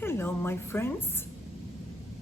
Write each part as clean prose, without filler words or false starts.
Hello, my friends.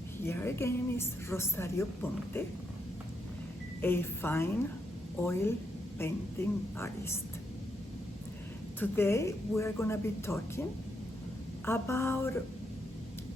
Here again is Rosario Ponte, a fine oil painting artist. Today we're going to be talking about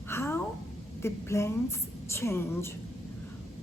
how the planes change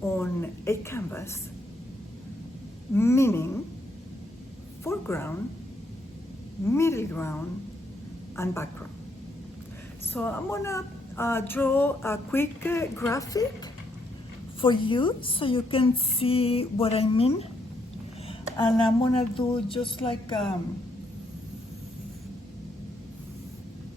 on a canvas, meaning foreground, middle ground, and background. So I'm gonna draw a quick graphic for you so you can see what I mean. And I'm gonna do just like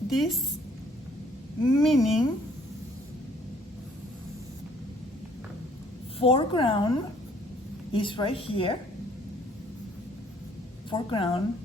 this, meaning foreground is right here, foreground,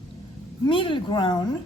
middle ground,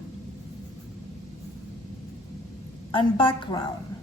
and background.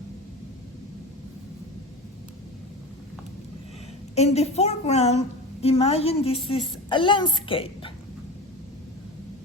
In the foreground, imagine this is a landscape.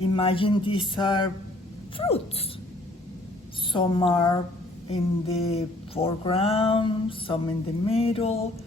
Imagine these are fruits. Some are in the foreground, some in the middle.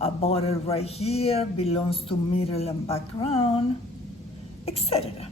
A bottle right here belongs to middle and background, etc.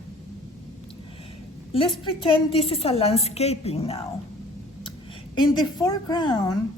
Let's pretend this is a landscaping now. In the foreground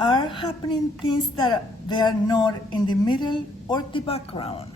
are happening things that they are not in the middle or the background.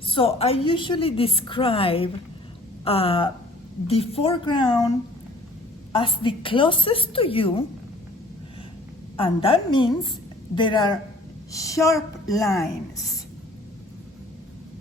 So I usually describe the foreground as the closest to you, and that means there are sharp lines.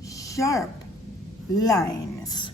Sharp lines.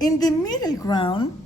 In the middle ground,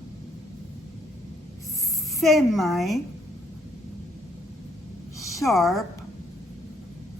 semi-sharp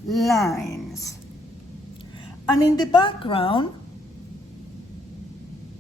lines. And in the background,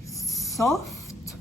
soft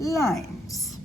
lines.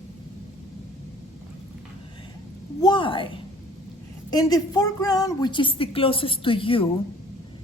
Why? In the foreground, which is the closest to you,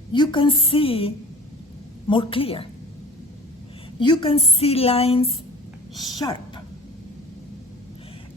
you can see more clear. You can see lines sharp.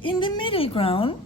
In the middle ground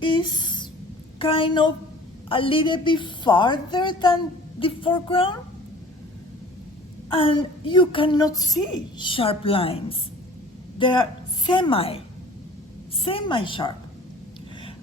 is kind of a little bit farther than the foreground, and you cannot see sharp lines. They are semi-sharp.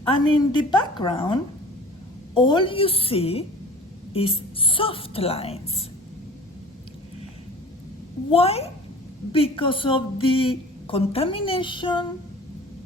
And in the background, all you see is soft lines. Why? Because of the contamination,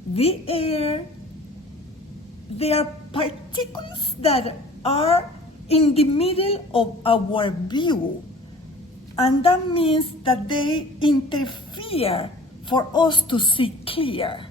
the air. There are particles that are in the middle of our view, and that means that they interfere for us to see clear.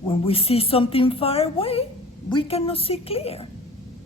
When we see something far away, we cannot see clear,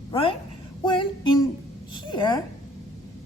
right? Well, in here,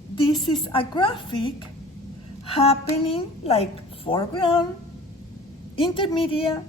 this is a graphic happening like foreground, intermediate,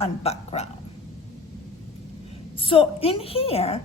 and background. So in here,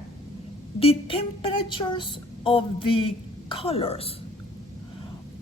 the temperatures of the colors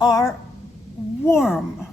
are warm.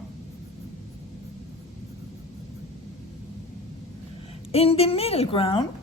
In the middle ground,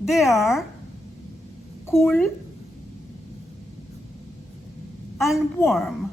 they are cool and warm.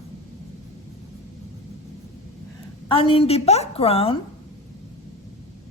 And in the background,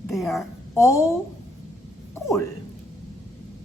they are all cool,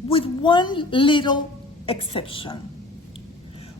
with one little exception.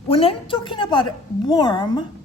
When I'm talking about warm,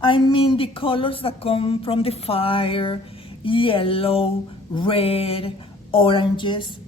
I mean the colors that come from the fire, yellow, red, oranges.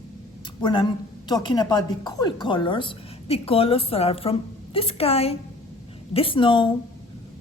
When I'm talking about the cool colors, the colors that are from the sky, the snow,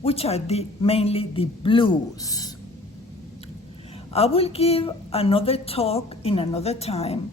which are mainly the blues. I will give another talk in another time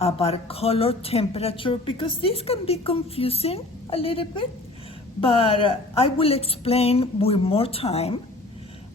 about color temperature, because this can be confusing a little bit, but I will explain with more time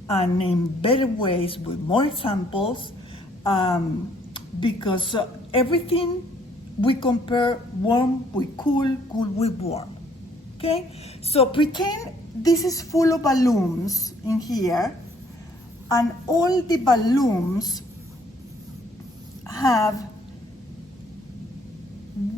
and in better ways with more examples, because everything we compare warm with cool, cool with warm. Okay, so pretend this is full of balloons in here, and all the balloons have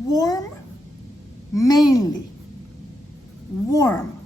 worm mainly. Worm.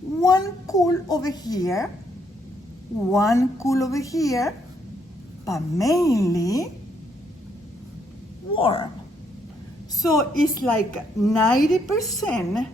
One cool over here, one cool over here, but mainly worm. So it's like 90%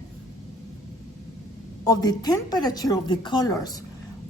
of the temperature of the colors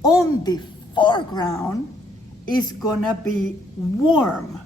on the foreground is gonna be warm.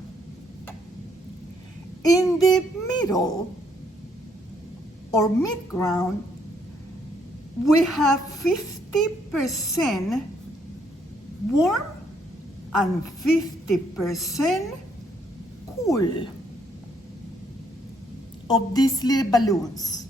In the middle or midground, we have 50% warm and 50% cool of these little balloons.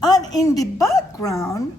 And in the background,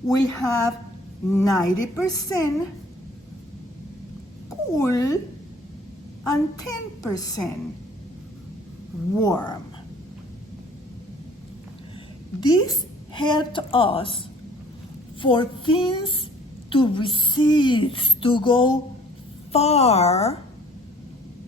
we have 90% cool and 10% warm. This helped us for things to recede, to go far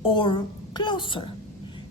or closer.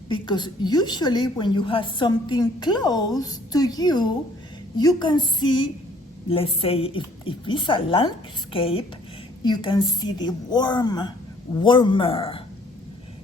Because usually when you have something close to you, you can see, let's say if it's a landscape, you can see the warmer.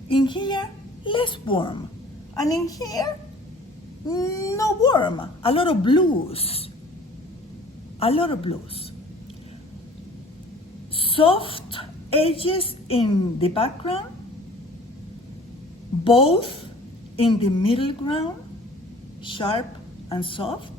In here, less warm. And in here, no warm. A lot of blues. Soft edges in the background, both in the middle ground, sharp and soft,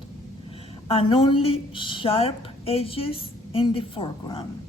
and only sharp edges in the foreground.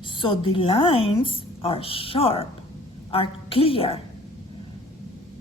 So the lines are sharp, are clear,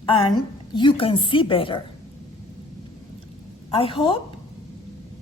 and you can see better. I hope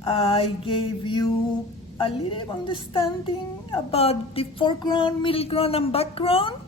I gave you a little understanding about the foreground, middle ground, and background.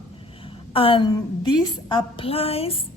And this applies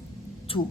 to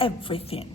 everything.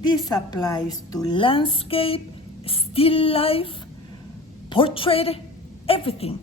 This applies to landscape, still life, portrait, everything.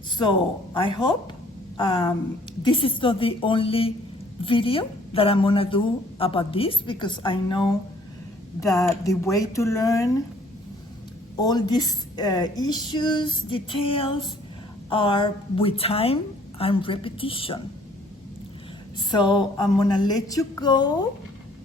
So I hope this is not the only video that I'm gonna do about this, because I know that the way to learn all these issues, details, are with time and repetition. So I'm gonna let you go,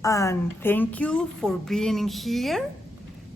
and thank you for being here.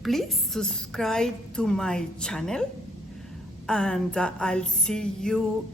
Please subscribe to my channel, and I'll see you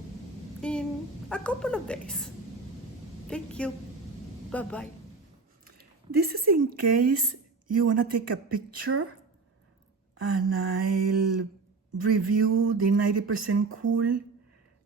in a couple of days. Thank you. Bye-bye. This is in case you wanna take a picture, and I'll review the 90% cool,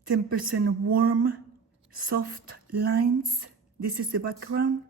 10% warm, soft lines. This is the background,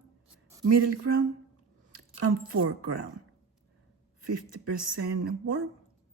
middle ground, and foreground. 50% warm,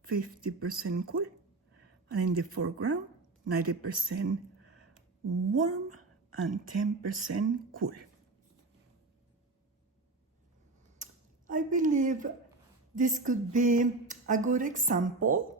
50% cool. And in the foreground, 90% warm and 10% cool. I believe this could be a good example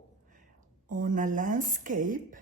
on a landscape.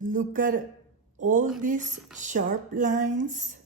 Look at all these sharp lines,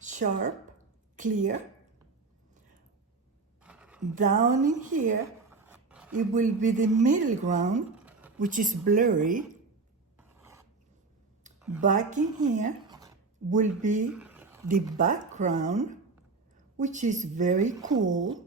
sharp, clear. Down in here, it will be the middle ground, which is blurry. Back in here will be the background, which is very cool,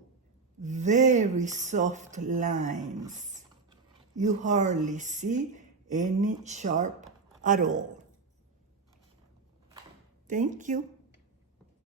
very soft lines. You hardly see any sharp at all. Thank you.